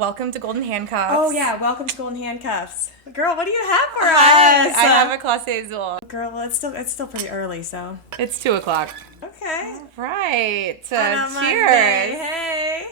welcome to Golden Handcuffs. Oh, yeah, welcome to Golden Handcuffs. Girl, what do you have for Hi, us? I have a Class Azul. Girl, well, it's still pretty early, so. It's 2 o'clock. Okay. All right. On a Cheers. Monday. Hey.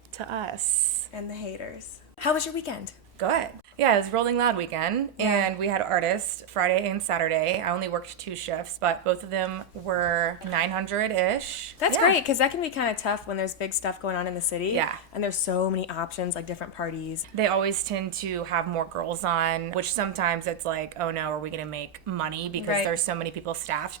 To us. And the haters. How was your weekend? Good. Yeah, it was Rolling Loud weekend, and we had artists Friday and Saturday. I only worked 2 shifts, but both of them were 900-ish. That's great, because that can be kind of tough when there's big stuff going on in the city. Yeah. And there's so many options, like different parties. They always tend to have more girls on, which sometimes it's like, oh no, are we going to make money because there's so many people staffed?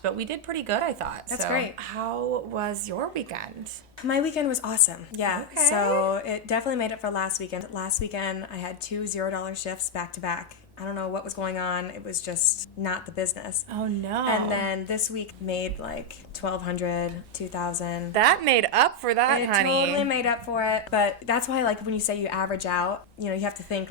But we did pretty good, I thought. That's great. How was your weekend? My weekend was awesome. Yeah. Okay. So it definitely made up for last weekend. Last weekend, I had 2 $0 shifts back to back. I don't know what was going on. It was just not the business. Oh, no. And then this week made like $1,200, $2,000. That made up for that, honey. It totally made up for it. But that's why, like, when you say you average out, you know, you have to think,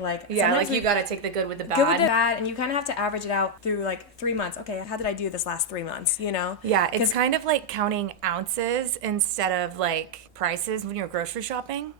like... Yeah, like, you got to take the good with the bad. Good with the bad, and you kind of have to average it out through, like, 3 months. Okay, how did I do this last 3 months, you know? Yeah, it's kind of like counting ounces instead of, like, prices when you're grocery shopping.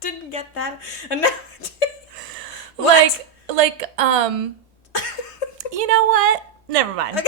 Didn't get that analogy. like, you know what? Never mind.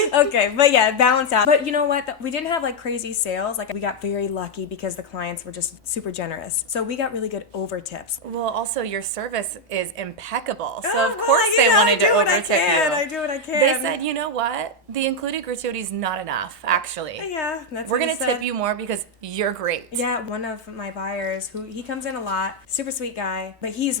Okay, but yeah, balance out. But you know what? We didn't have like crazy sales. Like we got very lucky because the clients were just super generous. So we got really good over tips. Well, also your service is impeccable. So of course they wanted to over tip you. I do what I can. They said, you know what? The included gratuity is not enough, actually. Yeah, that's We're what going to tip you more because you're great. Yeah, one of my buyers he comes in a lot, super sweet guy, but he's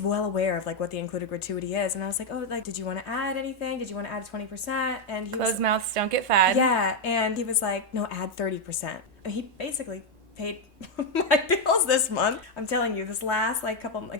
well aware of like what the included gratuity is. And I was like, oh, like, did you want to add anything? Did you want to add 20%? And he Closed mouths don't get fed. Yeah, and he was like, no, add 30%. He basically paid my bills this month. I'm telling you, this last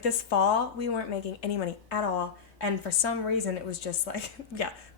this fall, we weren't making any money at all. And for some reason, it was just like,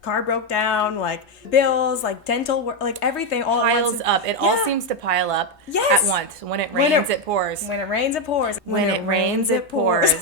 car broke down, like bills, like dental work, like everything all piles up. It all seems to pile up at once. When it rains, it pours. When it rains, it pours. When it rains, it pours.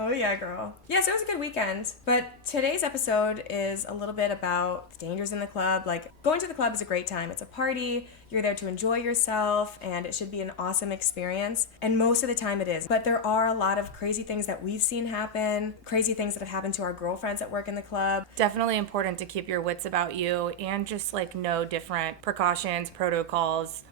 Oh, yeah, girl. Yeah, so it was a good weekend. But today's episode is a little bit about dangers in the club. Like, going to the club is a great time. It's a party. You're there to enjoy yourself, and it should be an awesome experience. And most of the time it is. But there are a lot of crazy things that we've seen happen, crazy things that have happened to our girlfriends that work in the club. Definitely important to keep your wits about you and just, like, know different precautions, protocols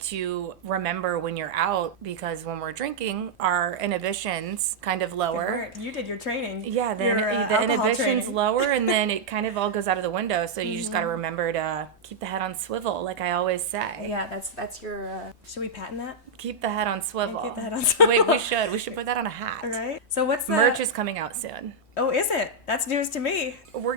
to remember when you're out, because when we're drinking, our inhibitions kind of lower. You did your training. Yeah, the inhibitions lower, and then it kind of all goes out of the window, so you just got to remember to keep the head on swivel, like I always say. Yeah, that's your... Should we patent that? Keep the head on swivel. Keep the head on swivel. Wait, we should put that on a hat. All right. So what's the... Merch is coming out soon. Oh, is it? That's news to me. We're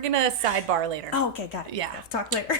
gonna sidebar later. Oh, okay, got it. Yeah. Talk later.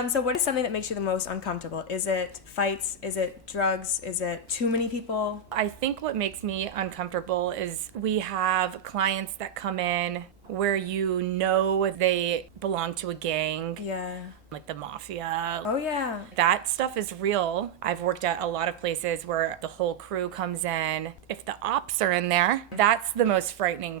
So what is something that makes you the most uncomfortable? Is it fights? Is it drugs? Is it too many people? I think what makes me uncomfortable is we have clients that come in where you know they belong to a gang. Yeah. Like the mafia. Oh, yeah. That stuff is real. I've worked at a lot of places where the whole crew comes in. If the ops are in there, that's the most frightening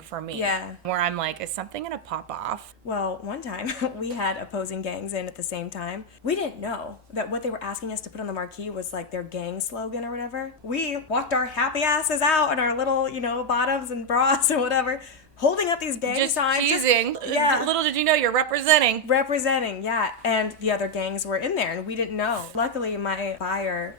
for me. Yeah. Where I'm like, is something gonna pop off? Well, one time we had opposing gangs in at the same time. We didn't know that what they were asking us to put on the marquee was like their gang slogan or whatever. We walked our happy asses out in our little, bottoms and bras and whatever, holding up these gang signs. Cheesing. Yeah. Little did you know you're representing. Representing, yeah. And the other gangs were in there, and we didn't know. Luckily, my buyer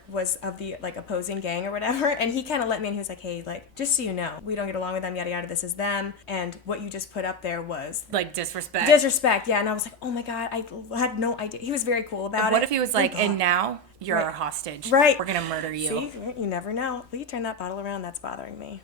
was of the, opposing gang or whatever, and he kind of let me in. He was like, hey, just so you know, we don't get along with them, yada, yada. This is them. And what you just put up there was... disrespect. Disrespect, yeah. And I was like, oh, my God, I had no idea. He was very cool about it. What if he was like, and now you're our hostage. Right. We're going to murder you. See, you never know. Will you turn that bottle around? That's bothering me.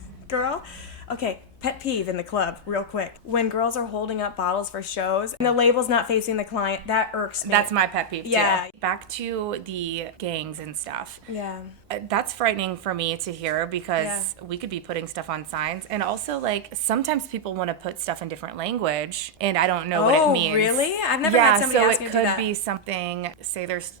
Girl. Okay, pet peeve in the club, real quick. When girls are holding up bottles for shows and the label's not facing the client, that irks me. That's my pet peeve, yeah. too. Back to the gangs and stuff. Yeah. That's frightening for me to hear because we could be putting stuff on signs. And also, sometimes people want to put stuff in different language, and I don't know what it means. Oh, really? I've never had somebody ask me to do that. So it could be something, say there's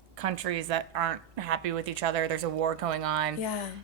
countries that aren't happy with each other, there's a war going on,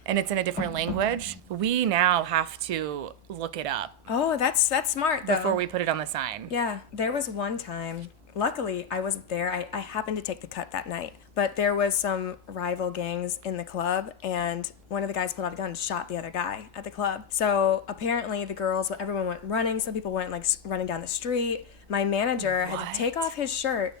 and it's in a different language. We now have to look it up. Oh, that's smart, though. Before we put it on the sign. Yeah. There was one time Luckily, I wasn't there. I happened to take the cut that night. But there was some rival gangs in the club, and one of the guys pulled out a gun and shot the other guy at the club. So apparently the girls, everyone went running. Some people went like running down the street. My manager had to take off his shirt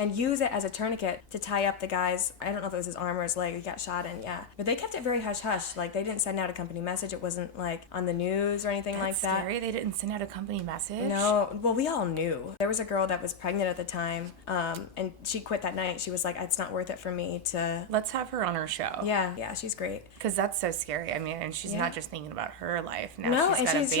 and use it as a tourniquet to tie up the guy's, I don't know if it was his arm or his leg he got shot in, yeah. But they kept it very hush-hush. Like, they didn't send out a company message. It wasn't, like, on the news or anything like that. That's scary. They didn't send out a company message? No. Well, we all knew. There was a girl that was pregnant at the time, and she quit that night. She was like, it's not worth it for me to... Let's have her on our show. Yeah, she's great. Because that's so scary. I mean, and she's not just thinking about her life. Now no, she's got a baby. She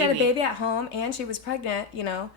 had a baby at home, and she was pregnant,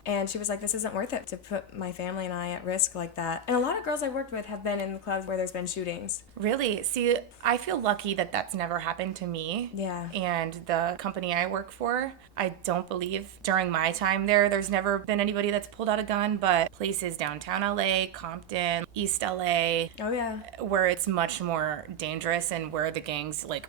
and she was like, this isn't worth it to put my family and I at risk like that. And a lot of girls I worked with have been in the clubs where there's been shootings. Really? See, I feel lucky that that's never happened to me. Yeah. And the company I work for, I don't believe during my time there's never been anybody that's pulled out a gun, but places downtown LA, Compton, East LA. Oh, yeah. Where it's much more dangerous and where the gangs like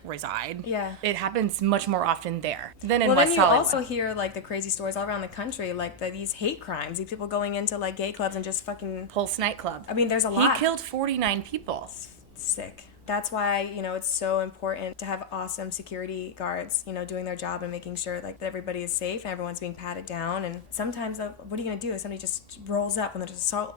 reside. Yeah. It happens much more often there than in West West Hollywood. Hollywood. Also hear like the crazy stories all around the country, like these hate crimes, these people going into like gay clubs and just fucking... Pulse nightclub. I mean, there's a lot. He killed 49 people. Sick. That's why, it's so important to have awesome security guards, doing their job and making sure like that everybody is safe and everyone's being patted down. And sometimes, what are you going to do if somebody just rolls up with an assault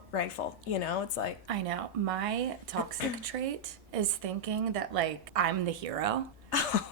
rifle? It's like... I know. My toxic trait is thinking that like I'm the hero.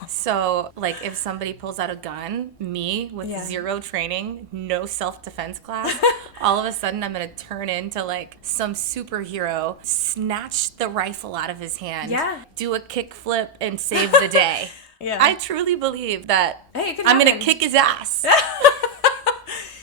So, like, if somebody pulls out a gun, me with zero training, no self-defense class, all of a sudden I'm going to turn into, like, some superhero, snatch the rifle out of his hand, do a kickflip, and save the day. I truly believe that I'm going to kick his ass.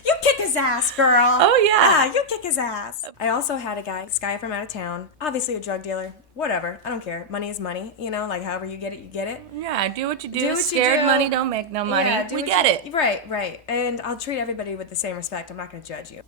You kick his ass, girl. Oh, yeah. You kick his ass. I also had a guy, this guy from out of town, obviously a drug dealer. Whatever. I don't care. Money is money. Like however you get it, you get it. Yeah, do what you do. Scared money don't make no money. Yeah, we get it. Right. And I'll treat everybody with the same respect. I'm not going to judge you.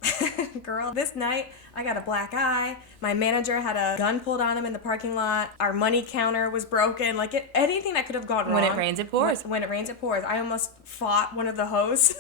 Girl, this night, I got a black eye. My manager had a gun pulled on him in the parking lot. Our money counter was broken. Like, anything that could have gone wrong. When it rains, it pours. When it rains, it pours. I almost fought one of the hosts.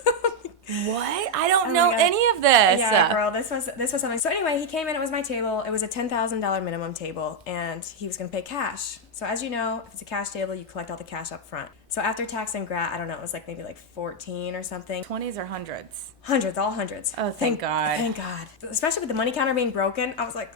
What? I don't know any of this. Yeah, girl, this was something. So anyway, he came in, it was my table. It was a $10,000 minimum table, and he was going to pay cash. So as you know, if it's a cash table, you collect all the cash up front. So after tax and grat, I don't know, it was like maybe like 14 or something. 20s or hundreds? Hundreds, all hundreds. Oh, thank God. Thank God. Especially with the money counter being broken, I was like...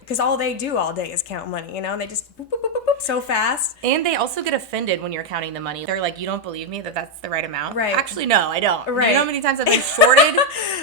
Because all they do all day is count money, and they just boop, boop, boop, boop, boop, so fast. And they also get offended when you're counting the money. They're like, you don't believe me that that's the right amount? Right. Actually, no, I don't. Right. You know how many times I've been shorted?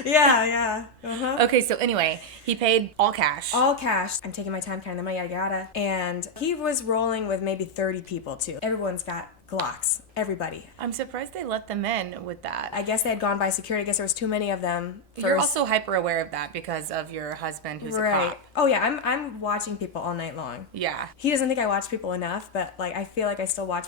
Yeah. Uh-huh. Okay, so anyway, he paid all cash. All cash. I'm taking my time counting the money, yada, yada. And he was rolling with maybe 30 people, too. Everyone's got Glocks. Everybody. I'm surprised they let them in with that. I guess they had gone by security. I guess there was too many of them. You're also hyper aware of that because of your husband who's a cop. Oh yeah, I'm watching people all night long. Yeah. He doesn't think I watch people enough, but like I feel like I still watch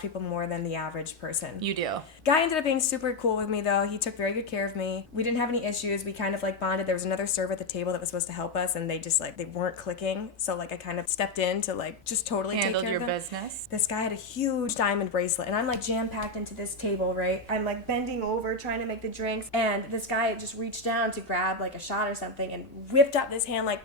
people more than the average person. You do. Guy ended up being super cool with me though. He took very good care of me. We didn't have any issues. We kind of like bonded. There was another server at the table that was supposed to help us, and they just like they weren't clicking. So like I kind of stepped in to like just totally handled take care of them. your business. This guy had a huge diamond bracelet, and I'm like jam-packed into this table, right? I'm like bending over trying to make the drinks, and this guy just reached down to grab like a shot or something and whipped up this hand like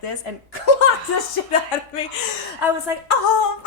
this and clocked the shit out of me. I was like, oh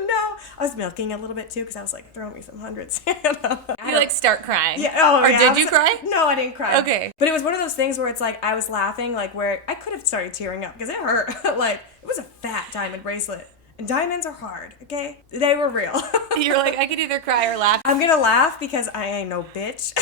no. I was milking a little bit too because I was like, throw me some hundreds. You like start crying. Yeah. Oh, or yeah. did you cry? No, I didn't cry. Okay. But it was one of those things where it's like I was laughing like where I could have started tearing up because it hurt. Like it was a fat diamond bracelet. And diamonds are hard, okay? They were real. You're like, I could either cry or laugh. I'm gonna laugh because I ain't no bitch.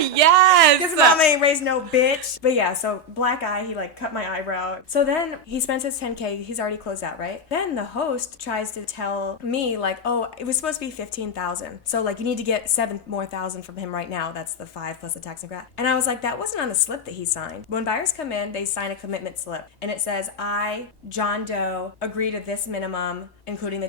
Yes! Because mama ain't raised no bitch. But yeah, so black eye, he like cut my eyebrow. So then he spends his $10K, he's already closed out, right? Then the host tries to tell me like, oh, it was supposed to be $15,000. So like you need to get $7,000 more from him right now. That's the 5 plus the tax and grat. And I was like, that wasn't on the slip that he signed. When buyers come in, they sign a commitment slip. And it says, I, John Doe, agree to this minimum, including the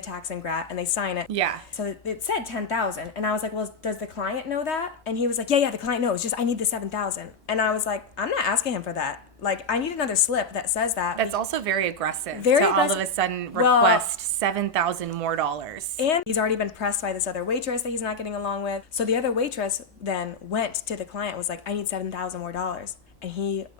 tax and grat, and they sign it. Yeah. So it said $10,000. And I was like, well, does the client know that? And he was like, yeah, the client knows. Just I need the $7,000. And I was like, I'm not asking him for that. Like, I need another slip that says that. That's also very aggressive. All of a sudden request $7,000 more dollars. And he's already been pressed by this other waitress that he's not getting along with. So the other waitress then went to the client, was like, I need $7,000 more dollars. and he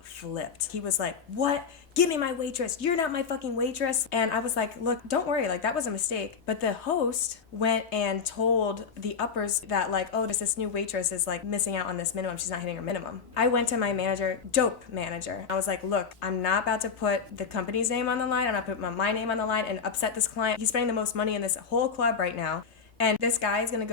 flipped. He was like, what? Give me my waitress. You're not my fucking waitress. And I was like, look, don't worry. Like, that was a mistake. But the host went and told the uppers that, like, oh, there's this new waitress is, like, missing out on this minimum. She's not hitting her minimum. I went to my manager, dope manager. I was like, look, I'm not about to put the company's name on the line. I'm not putting my name on the line and upset this client. He's spending the most money in this whole club right now. And this guy is going to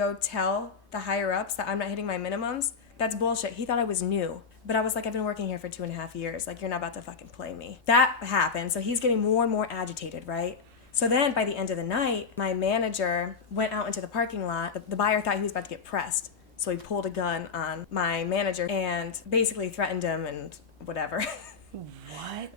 go tell the higher-ups that I'm not hitting my minimums. That's bullshit. He thought I was new. But I was like, I've been working here for 2.5 years. Like, you're not about to fucking play me. That happened. So he's getting more and more agitated, right? So then by the end of the night, my manager went out into the parking lot. The buyer thought he was about to get pressed. So he pulled a gun on my manager and basically threatened him and whatever. What?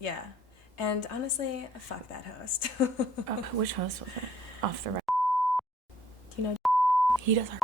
Yeah. And honestly, fuck that host. Which host was it? Off the record. Do you know? He does our.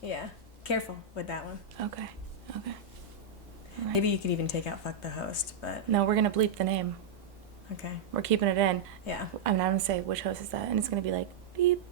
Yeah. Careful with that one. Okay. Right. Maybe you could even take out fuck the host, but... No, we're going to bleep the name. Okay. We're keeping it in. Yeah. I'm going to say, which host is that? And it's going to be like, beep.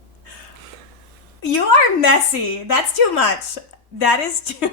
You are messy. That's too much. That is too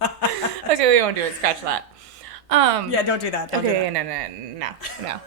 much. Okay, we won't do it. Scratch that. Yeah, don't do that. Don't do that. No.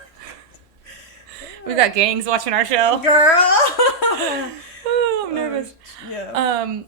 We got gangs watching our show. Girl! Ooh, I'm nervous. Yeah.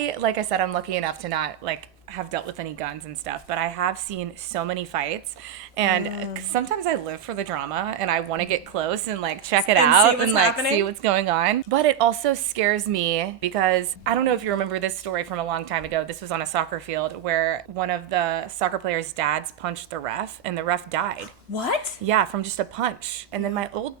Like I said, I'm lucky enough to not, like, have dealt with any guns and stuff, but I have seen so many fights, and sometimes I live for the drama and I want to get close and like check it out and like see what's going on. But it also scares me because I don't know if you remember this story from a long time ago. This was on a soccer field where one of the soccer players' dads punched the ref and the ref died. What? Yeah, from just a punch. And then my old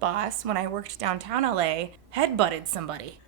boss, when I worked downtown LA, headbutted somebody.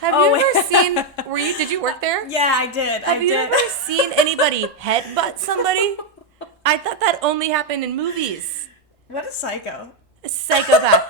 Have you ever seen, did you work there? Yeah, I did. Have you ever seen anybody headbutt somebody? I thought that only happened in movies. What a psycho. A psychopath.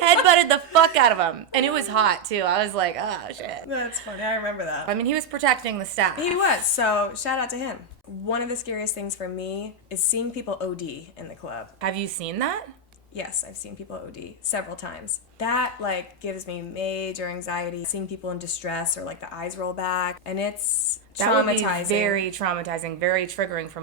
Headbutted the fuck out of him. And it was hot, too. I was like, oh, shit. That's funny. I remember that. I mean, he was protecting the staff. He was, so shout out to him. One of the scariest things for me is seeing people OD in the club. Have you seen that? Yes, I've seen people OD several times. That, like, gives me major anxiety, seeing people in distress or, like, the eyes roll back. And it's traumatizing. That would be very traumatizing, very triggering for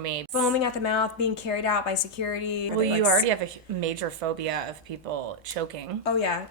me. Foaming at the mouth, being carried out by security. Well, you already have a major phobia of people choking. Oh, yeah.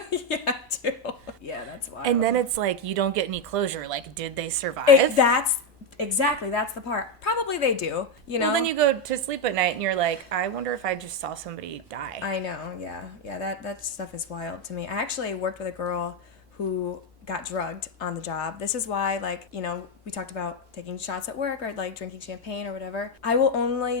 Yeah, I do. Yeah, that's wild. And then it's like, you don't get any closure. Like, did they survive? That's the part. Probably they do, you know? Well, then you go to sleep at night and you're like, I wonder if I just saw somebody die. I know, yeah. Yeah, that stuff is wild to me. I actually worked with a girl who got drugged on the job. This is why, like, you know, we talked about taking shots at work or, like, drinking champagne or whatever. I will only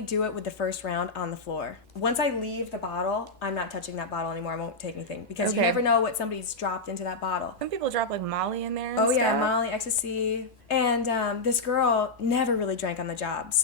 do it with the first round on the floor. Once I leave the bottle, I'm not touching that bottle anymore. I won't take anything because you never know what somebody's dropped into that bottle. Some people drop, like, Molly in there and stuff. Yeah, stuff. Molly, ecstasy. And this girl never really drank on the job.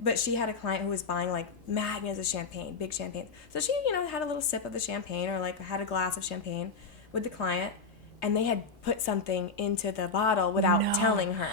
But she had a client who was buying, like, magnums of champagne, big champagne. So she, you know, had a little sip of the champagne or, like, had a glass of champagne with the client. And they had put something into the bottle without telling her.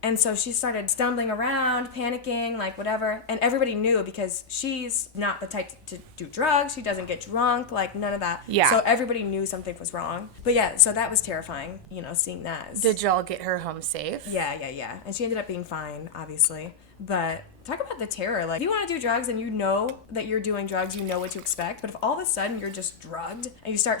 And so she started stumbling around, panicking, like whatever. And everybody knew because she's not the type to do drugs. She doesn't get drunk, like none of that. Yeah. So everybody knew something was wrong. But yeah, so that was terrifying, you know, seeing that. Did y'all get her home safe? Yeah. And she ended up being fine, obviously. But talk about the terror. Like, if you want to do drugs and you know that you're doing drugs, you know what to expect. But if all of a sudden you're just drugged and you start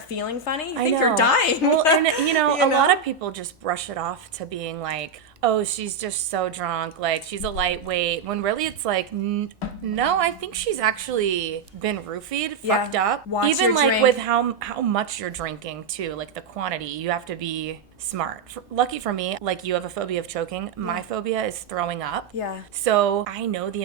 feeling funny, you think you're dying. Well, and, you know, a lot of people just brush it off to being like, oh, she's just so drunk, like, she's a lightweight. When really it's like, no, I think she's actually been roofied, fucked up. Watch even, your like, drink. with how much you're drinking, too, like, the quantity. You have to be smart. Lucky for me, like, you have a phobia of choking. My phobia is throwing up. Yeah. So I know the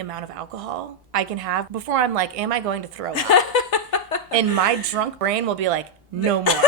amount of alcohol I can have before I'm like, am I going to throw up? And my drunk brain will be like, no more.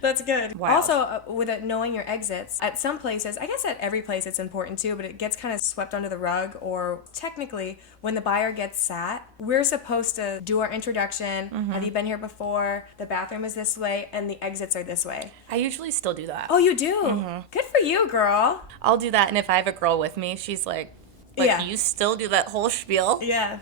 That's good. Wow. Also, with it, knowing your exits, at some places, I guess at every place it's important too, but it gets kind of swept under the rug, or technically, when the buyer gets sat, we're supposed to do our introduction. Mm-hmm. Have you been here before? The bathroom is this way, and the exits are this way. I usually still do that. Oh, you do? Mm-hmm. Good for you, girl. I'll do that, and if I have a girl with me, she's like, you still do that whole spiel? Yeah.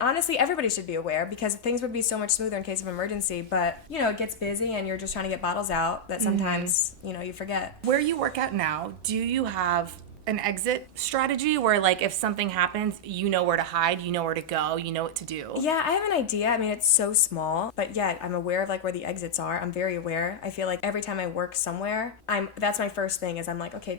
Honestly, everybody should be aware because things would be so much smoother in case of emergency. But, you know, it gets busy and you're just trying to get bottles out that sometimes, you know, you forget. Where you work out now, do you have an exit strategy where, like, if something happens, you know where to hide, you know where to go, you know what to do? Yeah, I have an idea. I mean, it's so small, but yeah, I'm aware of like where the exits are. I'm very aware. I feel like every time I work somewhere, that's my first thing is I'm like, okay,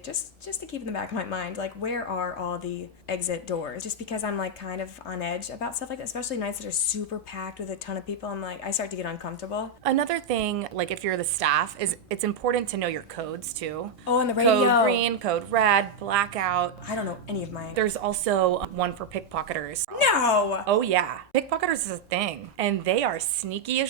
just to keep in the back of my mind, like where are all the exit doors? Just because I'm like kind of on edge about stuff like that, especially nights that are super packed with a ton of people. I'm like, I start to get uncomfortable. Another thing, like if you're the staff, is it's important to know your codes too. Oh, and the radio. Code green, code red, blackout. I don't know any of mine. There's also one for pickpocketers. No! Oh yeah. Pickpocketers is a thing. And they are sneaky as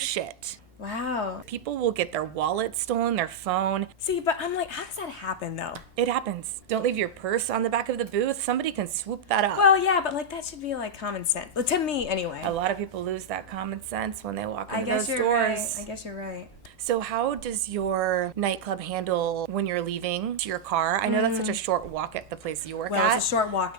shit. Wow. People will get their wallet stolen, their phone. See, but I'm like, how does that happen though? It happens. Don't leave your purse on the back of the booth. Somebody can swoop that up. Well, yeah, but like that should be like common sense. To me, anyway. A lot of people lose that common sense when they walk into those doors. Right. I guess you're right. So how does your nightclub handle when you're leaving to your car? I know that's such a short walk at the place you work at. Well, it's a short walk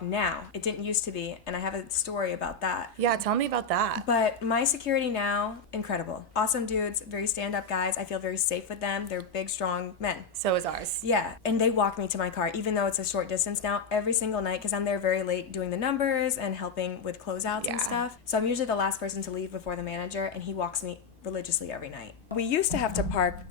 now. It didn't used to be, and I have a story about that. Yeah, tell me about that. But my security now, incredible. Awesome dudes, very stand-up guys. I feel very safe with them. They're big, strong men. So is ours. Yeah, and they walk me to my car, even though it's a short distance now, every single night, because I'm there very late doing the numbers and helping with closeouts and stuff. So I'm usually the last person to leave before the manager, and he walks me religiously every night. We used to have to park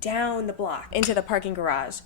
down the block into the parking garage,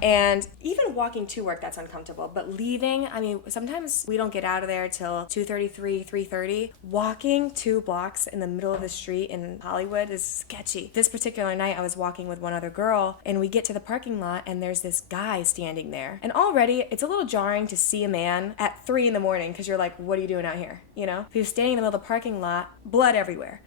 and even walking to work, that's uncomfortable, but leaving, I mean, sometimes we don't get out of there till 2:33, 3:30. Walking 2 blocks in the middle of the street in Hollywood is sketchy. This particular night I was walking with one other girl, and we get to the parking lot and there's this guy standing there, and already it's a little jarring to see a man at 3 in the morning because you're like, what are you doing out here, you know? He was standing in the middle of the parking lot, blood everywhere,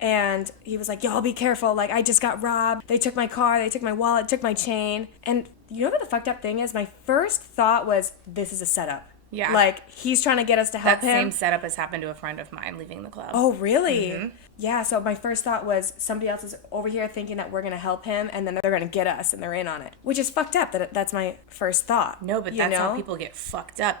and he was like, y'all be careful, like I just got robbed, they took my car, they took my wallet, took my chain. And you know what the fucked up thing is? My first thought was, this is a setup. Yeah. Like, he's trying to get us to help him. That same setup has happened to a friend of mine leaving the club. Oh, really? Mm-hmm. Yeah, so my first thought was somebody else is over here thinking that we're going to help him, and then they're going to get us, and they're in on it. Which is fucked up. That's my first thought. No, but that's how people get fucked up.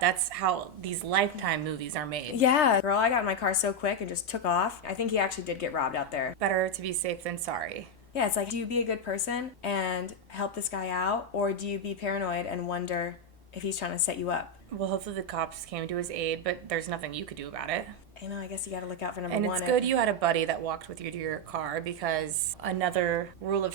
That's how these Lifetime movies are made. Yeah. Girl, I got in my car so quick and just took off. I think he actually did get robbed out there. Better to be safe than sorry. Yeah, it's like, do you be a good person and help this guy out, or do you be paranoid and wonder if he's trying to set you up? Well, hopefully the cops came to his aid, but there's nothing you could do about it. I know, I guess you gotta look out for number one. And it's good you had a buddy that walked with you to your car, because another rule of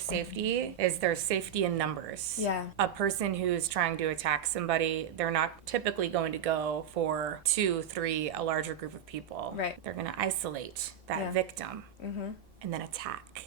safety is there's safety in numbers. Yeah. A person who's trying to attack somebody, they're not typically going to go for 2, 3, a larger group of people. Right. They're going to isolate that victim and then attack.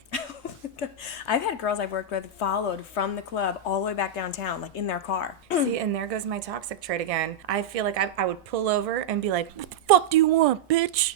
I've had girls I've worked with followed from the club all the way back downtown, like in their car. See, and there goes my toxic trait again. I feel like I would pull over and be like, what the fuck do you want, bitch?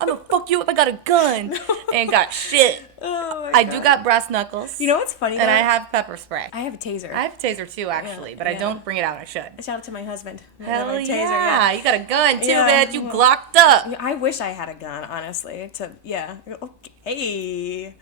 I'm gonna fuck you up. I got a gun. Ain't got shit. Oh I do got brass knuckles. You know what's funny? And I have pepper spray. I have a taser. I have a taser too, actually, but I don't bring it out. I should. Shout out to my husband. Hell taser, yeah. You got a gun too, Yeah. bitch. You glocked up. I wish I had a gun, honestly. Okay.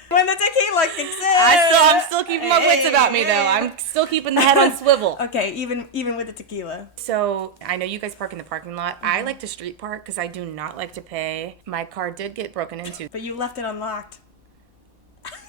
When the tequila kicks in. I'm still keeping my wits about me, though. I'm still keeping the head on swivel. Okay, even with the tequila. So, I know you guys park in the parking lot. I like to street park because I do not like to pay. My car did get broken into. But you left it unlocked.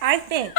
I think.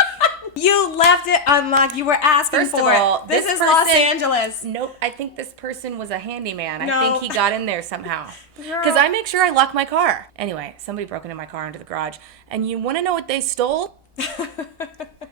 You left it unlocked. You were asking First for of all, it. This is person, Los Angeles. Nope. I think this person was a handyman. No. I think he got in there somehow. Because I make sure I lock my car. Anyway, somebody broke into my car into the garage. And you want to know what they stole?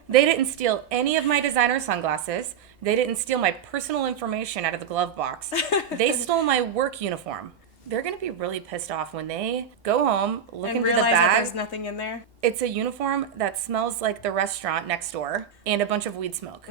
They didn't steal any of my designer sunglasses. They didn't steal my personal information out of the glove box. They stole my work uniform. They're going to be really pissed off when they go home, look and into the realize that bag. there's nothing in there. It's a uniform that smells like the restaurant next door and a bunch of weed smoke.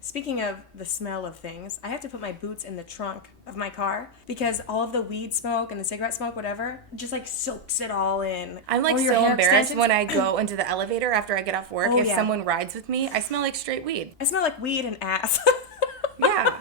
Speaking of the smell of things, I have to put my boots in the trunk of my car because all of the weed smoke and the cigarette smoke, whatever, just like soaks it all in. I'm like so embarrassed when I go into the elevator after I get off work. If someone rides with me, I smell like straight weed. I smell like weed and ass. Yeah.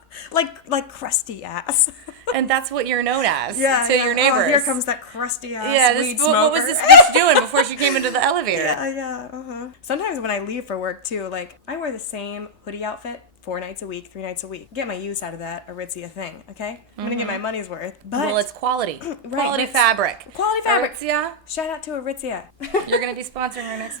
like crusty ass. And that's what you're known as to your neighbors. Oh, here comes that crusty ass weed smoker. What was this bitch doing before she came into the elevator? Yeah. Sometimes when I leave for work too, like I wear the same hoodie outfit 4 nights a week, 3 nights a week. Get my use out of that Aritzia thing, okay? I'm gonna get my money's worth. But well, it's quality. Right, Quality fabric. Quality fabric. Aritzia. Shout out to Aritzia. You're gonna be sponsoring our next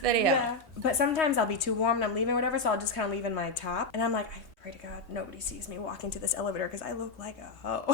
video. Yeah. But sometimes I'll be too warm and I'm leaving or whatever, so I'll just kind of leave in my top. And I'm like, I Pray to God nobody sees me walking to this elevator because I look like a hoe.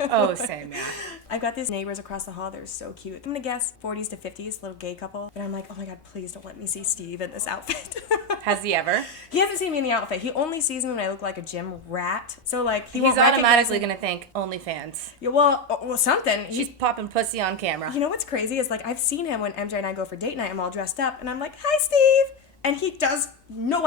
Oh, same, yeah. I've got these neighbors across the hall. They're so cute. I'm gonna guess 40s to 50s, little gay couple. And I'm like, oh my God, please don't let me see Steve in this outfit. Has he ever? He hasn't seen me in the outfit. He only sees me when I look like a gym rat. So like He's won't automatically gonna think OnlyFans. Yeah, well, something. She's popping pussy on camera. You know what's crazy is like I've seen him when MJ and I go for date night. I'm all dressed up, and I'm like, "Hi, Steve," and he does no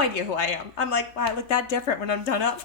idea who I am. I'm like, wow, I look that different when I'm done up.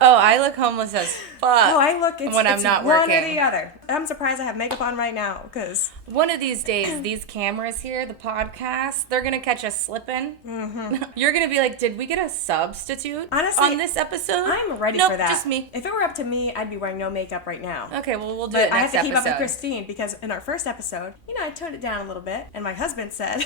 Oh, I look homeless as fuck. Oh, I look when I'm not one working. or the other. I'm surprised I have makeup on right now because one of these days, these cameras here, the podcast, they're gonna catch us slipping. Mm-hmm. You're gonna be like, "Did we get a substitute honestly on this episode?" I'm ready nope, for that. Just me. If it were up to me, I'd be wearing no makeup right now. Okay, well we'll do but it next I have to keep episode. up with Christine because in our first episode, I toned it down a little bit, and my husband said.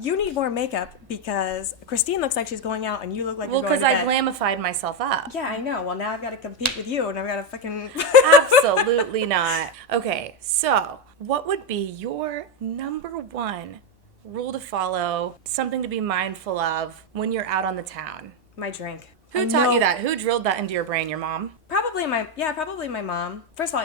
You need more makeup because Christine looks like she's going out and you look like you're going to bed. Well, because I glamified myself up. Yeah, I know. Well, now I've got to compete with you and I've got to fucking... Absolutely not. Okay, so what would be your number one rule to follow, something to be mindful of when you're out on the town? My drink. Who taught you that? Who drilled that into your brain? Your mom? Probably my mom. First of all,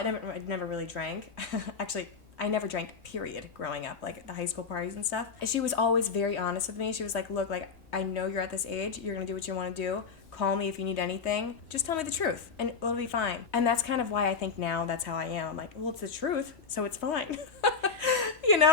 I never really drank. Actually, I never drank, period, growing up, like at the high school parties and stuff. She was always very honest with me. She was like, look, like, I know you're at this age. You're going to do what you want to do. Call me if you need anything. Just tell me the truth, and it'll be fine. And that's kind of why I think now that's how I am. I'm like, well, it's the truth, so it's fine.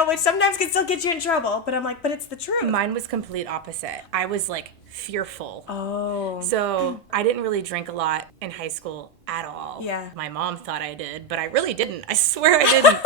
Which sometimes can still get you in trouble. But I'm like, but it's the truth. Mine was complete opposite. I was, like, fearful. Oh. So I didn't really drink a lot in high school at all. Yeah. My mom thought I did, but I really didn't. I swear I didn't.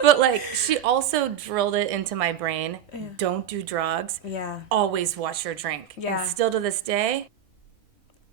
But, like, she also drilled it into my brain. Yeah. Don't do drugs. Yeah. Always watch your drink. Yeah. And still to this day,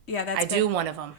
yeah, I do one of them.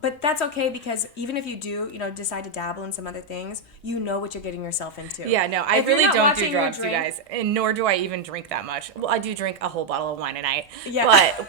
But that's okay because even if you do, decide to dabble in some other things, you know what you're getting yourself into. Yeah, no, I really don't do drugs, drink, you guys. And nor do I even drink that much. Well, I do drink a whole bottle of wine a night. Yeah. But...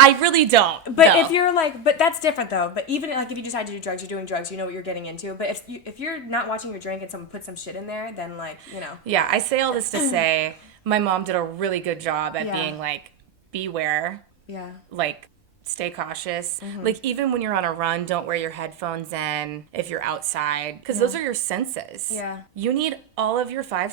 I really don't. But though. if you're like, but that's different though. But even like if you decide to do drugs, you're doing drugs. You know what you're getting into. But if you're not watching your drink and someone puts some shit in there, then like Yeah, I say all this to say my mom did a really good job at Yeah. being like, beware. Yeah. Like, stay cautious. Mm-hmm. Like, even when you're on a run, don't wear your headphones in if you're outside. Because those are your senses. Yeah. You need all of your 5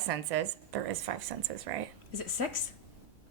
senses. There is 5 senses, right? Is it 6?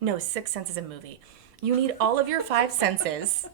No, 6 senses a movie. You need all of your 5 senses,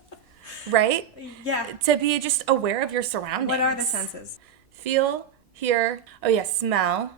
right? Yeah. To be just aware of your surroundings. What are the senses? Feel, hear, smell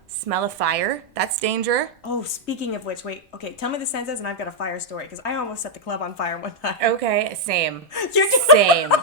of fire. That's danger. Oh, speaking of which, wait, okay, tell me the senses and I've got a fire story because I almost set the club on fire one time. Okay, same. You do? Same.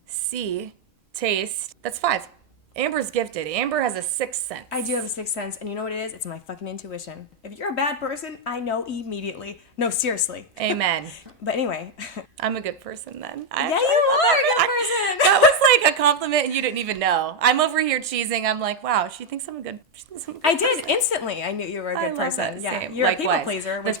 See, taste. That's 5. Amber's gifted. Amber has a 6th sense. I do have a 6th sense, and you know what it is? It's my fucking intuition. If you're a bad person, I know immediately. No, seriously. Amen. But anyway. I'm a good person then. Yeah, you are a good person. That was like a compliment and you didn't even know. I'm over here cheesing. I'm like, wow, she thinks I'm a good person. I did. Instantly, I knew you were a good person. That. Yeah, Same. you're Likewise. a people pleaser, which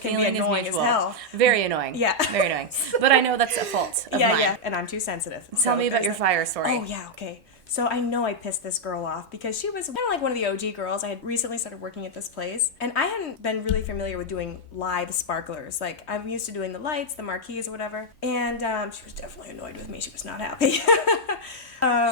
can be annoying as hell. Very annoying. Yeah. Very annoying. But I know that's a fault of mine. Yeah, and I'm too sensitive. Tell me about your fire story. Oh, yeah, okay. So I know I pissed this girl off because she was kind of like one of the OG girls. I had recently started working at this place, and I hadn't been really familiar with doing live sparklers. Like, I'm used to doing the lights, the marquees, or whatever. And she was definitely annoyed with me. She was not happy.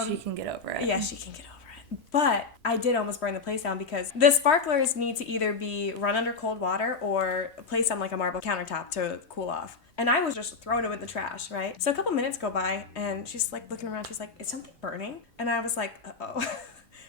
She can get over it. Yeah, she can get over it. But I did almost burn the place down because the sparklers need to either be run under cold water or placed on like a marble countertop to cool off. And I was just throwing them in the trash, right? So a couple minutes go by, and she's like looking around. She's like, "Is something burning?" And I was like, "Uh-oh."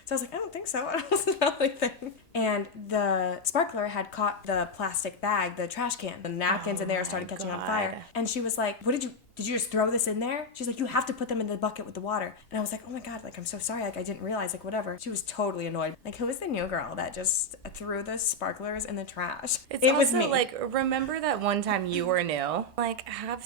So I was like, "I don't think so. I don't smell anything." And the sparkler had caught the plastic bag, the trash can. The napkins in there started catching on fire. And she was like, did you just throw this in there? She's like, "You have to put them in the bucket with the water." And I was like, "Oh my God, like, I'm so sorry. Like, I didn't realize, like, whatever." She was totally annoyed. Like, who is the new girl that just threw the sparklers in the trash? It was me. Like, remember that one time you were new? Like, have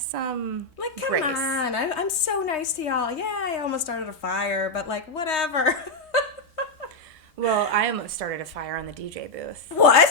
some like, come grace. on. I'm so nice to y'all. Yeah, I almost started a fire, but like, whatever. Well, I almost started a fire on the DJ booth. What?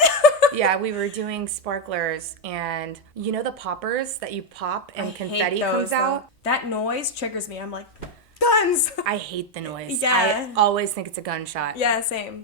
Yeah, we were doing sparklers, and you know the poppers that you pop and confetti comes out? That noise triggers me. I'm like, guns! I hate the noise. Yeah. I always think it's a gunshot. Yeah, same.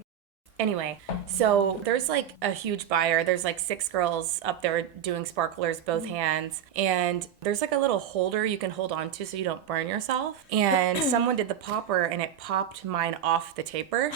Anyway, so there's like a huge buyer. There's like 6 girls up there doing sparklers, both hands. And there's like a little holder you can hold on to so you don't burn yourself. And someone did the popper and it popped mine off the taper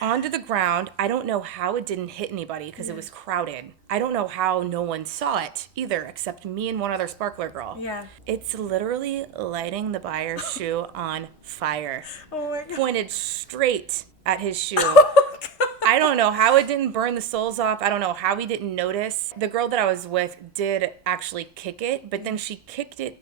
onto the ground. I don't know how it didn't hit anybody because it was crowded. I don't know how no one saw it either except me and one other sparkler girl. Yeah. It's literally lighting the buyer's shoe on fire. Oh my God. Pointed straight at his shoe. Oh, God. I don't know how it didn't burn the soles off. I don't know how he didn't notice. The girl that I was with did actually kick it, but then she kicked it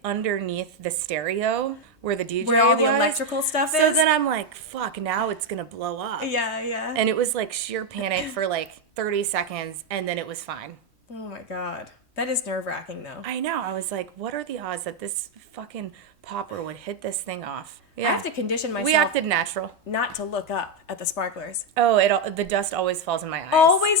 underneath the stereo where the DJ Where all the was. electrical stuff is? So then I'm like, fuck, now it's gonna blow up. Yeah. And it was like sheer panic for like 30 seconds, and then it was fine. Oh my God. That is nerve-wracking, though. I know. I was like, what are the odds that this fucking popper would hit this thing off? I have to condition myself We acted natural. not to look up at the sparklers. Oh, the dust always falls in my eyes. Always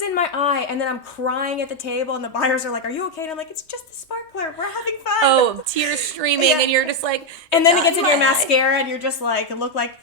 in my eye, and then I'm crying at the table, and the buyers are like, "Are you okay?" And I'm like, "It's just a sparkler. We're having fun." Oh, tears streaming, Yeah. and you're just like... And then it gets in your my eye. mascara, and you're just like, it look like,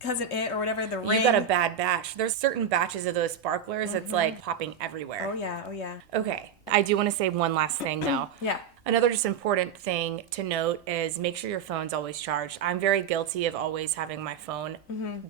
Cousin It or whatever, the ring. You got a bad batch. There's certain batches of those sparklers that's like popping everywhere. Oh yeah. Okay. I do want to say one last thing though. Yeah. Another just important thing to note is make sure your phone's always charged. I'm very guilty of always having my phone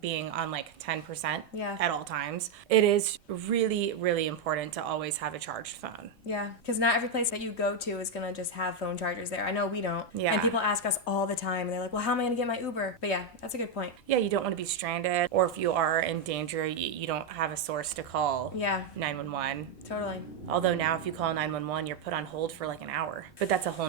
being on like 10% at all times. It is really, really important to always have a charged phone. Yeah, because not every place that you go to is going to just have phone chargers there. I know we don't. Yeah. And people ask us all the time, and they're like, well, how am I going to get my Uber? But yeah, that's a good point. Yeah, you don't want to be stranded, or if you are in danger, you don't have a source to call 911. Totally. Although now if you call 911, you're put on hold for like an hour. But that's a whole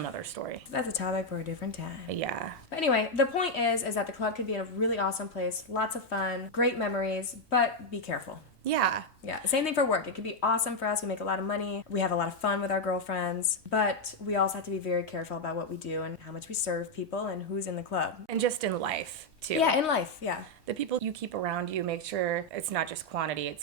nother story. That's a topic for a different time. Yeah. But anyway, the point is that the club could be a really awesome place, lots of fun, great memories, but be careful. Yeah. Yeah, same thing for work. It could be awesome for us. We make a lot of money. We have a lot of fun with our girlfriends. But we also have to be very careful about what we do and how much we serve people and who's in the club. And just in life, too. Yeah, in life, yeah. The people you keep around you, make sure it's not just quantity, it's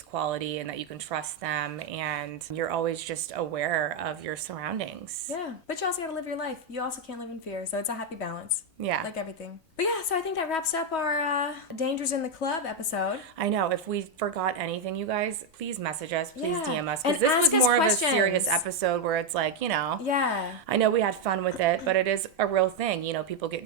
quality, and that you can trust them, and you're always just aware of your surroundings. Yeah, but you also gotta live your life. You also can't live in fear, so it's a happy balance. Yeah. Like everything. But yeah, so I think that wraps up our Dangers in the Club episode. I know. If we forgot anything, you guys, please message us. Please Yeah. DM us. And Because this ask was us more questions. of a serious episode where it's like, Yeah. I know we had fun with it, but it is a real thing. People get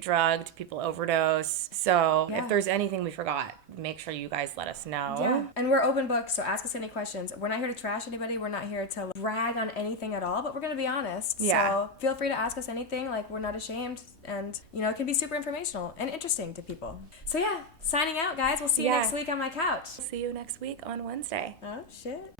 drugged, people overdose. So Yeah. if there's anything we forgot, make sure you guys let us know. Yeah, and we're open books, so ask us any questions. We're not here to trash anybody. We're not here to brag on anything at all, but we're going to be honest. Yeah. So feel free to ask us anything. Like, we're not ashamed, and, it can be super informational and interesting to people. So yeah, signing out, guys. We'll see you next week on my couch. See you next week on Wednesday. Oh, shit.